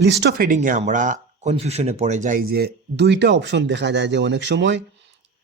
List of হেডিংয়ে আমরা কনফিউশনে পড়ে যাই যে দুইটা অপশন দেখা যায় যে অনেক সময়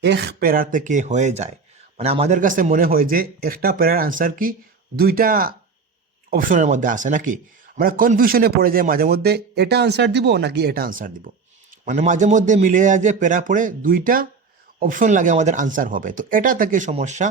এক প্যারা থেকে হয়ে যায়, মানে আমাদের কাছে মনে হয় যে একটা প্যারার আনসার কি দুইটা অপশনের মধ্যে আছে নাকি, আমরা কনফিউশনে পড়ে যাই মাঝে মধ্যে এটা আনসার দিব নাকি এটা আনসার দিব, মানে মাঝে মধ্যে মিলে যায় যে প্যারা পড়ে দুইটা অপশন লাগে আমাদের আনসার হবে। তো এটা থেকে সমস্যা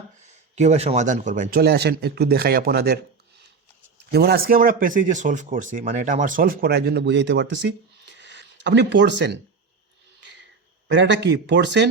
কীভাবে সমাধান করবেন চলে আসেন একটু দেখাই আপনাদের। যেমন আজকে আমরা প্যাসেজে সলভ করছি, মানে এটা আমার সলভ করার জন্য বুঝাইতে পারতেছি। আপনি পড়ছেন, প্যারাটা কি পড়ছেন,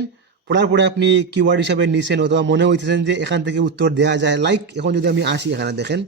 পড়ার পরে আপনি কিওয়ার্ড হিসাবে নিছেন অথবা মনে হইতেছেন যে এখান থেকে উত্তর দেওয়া যায়। লাইক এখন যদি আমি আসি এখানে দেখেন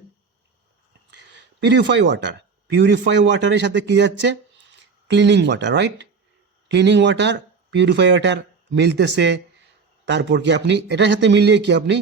পিউরিফাই ওয়াটার, পিউরিফাই ওয়াটারের সাথে কি যাচ্ছে cleaning water, right? Cleaning water purify water মিলতেছে, তারপর কি আপনি এটার সাথে মিলিয়ে কি আপনি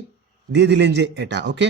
দিয়ে দিলেন যে এটা ওকে।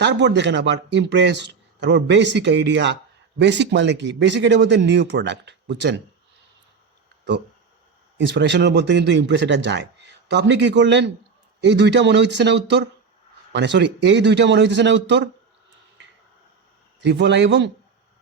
তারপর দেখেন আবার ইমপ্রেসড, তারপর বেসিক আইডিয়া, বেসিক মানে কি বেসিক আইডিয়া বলতে নিউ প্রোডাক্ট, বুঝছেন? তো ইন্সপিরেশনাল বলতে কিন্তু ইমপ্রেস এটা যায়। তো আপনি কি করলেন, এই দুইটা মনে হইতেছে না উত্তর, মানে সরি এই দুইটা মনে হইতেছে না উত্তর, ট্রিপল আই এবং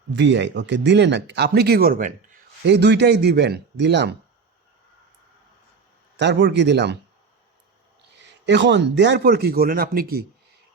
ভিআই ওকে দিলেন না, আপনি কি করবেন এই দুইটাই দিবেন, দিলাম, তারপর কি দিলাম, এখন দেওয়ার পর কি করলেন আপনি, কি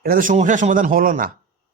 এটা তো সমস্যার সমাধান হলো না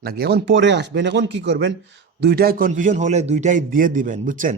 নাকি, এখন পরে আসবেন, এখন কি করবেন দুইটাই কনফিউশন হলে দুইটাই দিয়ে দিবেন, বুঝছেন?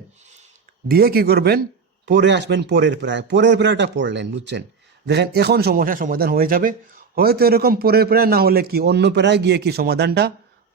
দিয়ে কি করবেন পরে আসবেন পরের প্রায়, পরের প্রায়টা পড়লেন, বুঝছেন? দেখেন এখন সমস্যার সমাধান হয়ে যাবে। হয়তো এরকম পরের প্রায় না হলে কি অন্য প্রায় গিয়ে কি সমাধানটা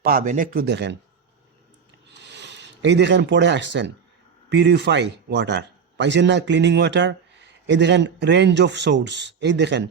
পাবেন একটু দেখেন। এই দেখেন পরে আসছেন পিউরিফাই ওয়াটার, পাইছেন না ক্লিনিং ওয়াটার। এই দেখেন রেঞ্জ অফ সোর্স, এই দেখেন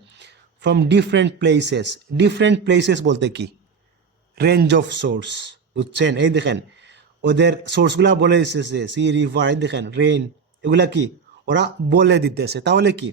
from different places, different places বলতে কি রেঞ্জ অফ সোর্স, বুঝছেন? এই দেখেন ওদের সোর্সগুলা বলে দিতেছে, সি রিভার, এই দেখেন রেইন, এগুলা কি ওরা বলে দিতেছে। তাহলে কি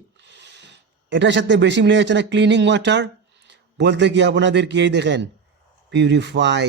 এটার সাথে বেশি মিলে যাচ্ছে না ক্লিনিং ওয়াটার বলতে কি আপনাদের কি, এই দেখেন পিউরিফাই,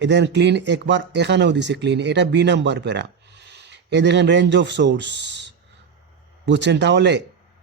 এই দেখেন ক্লিন একবার এখানেও দিছে ক্লিন, এটা বি নাম্বার পেরা। এই দেখেন রেঞ্জ অফ সোর্স, বুঝছেন? তাহলে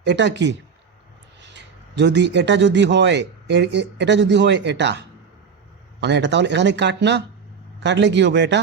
এটা কি যদি এটা যদি হয় এটা যদি হয় এটা মানে এটা, তাহলে এখানে কাট না, কাটলে কি হবে এটা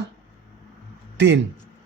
3,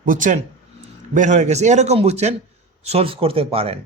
বুঝছেন? বের হয়ে গেছে এরকম, বুঝছেন? সলভ করতে পারেন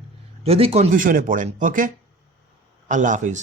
যদি কনফিউশনে পড়েন। ওকে, আল্লাহ হাফিজ।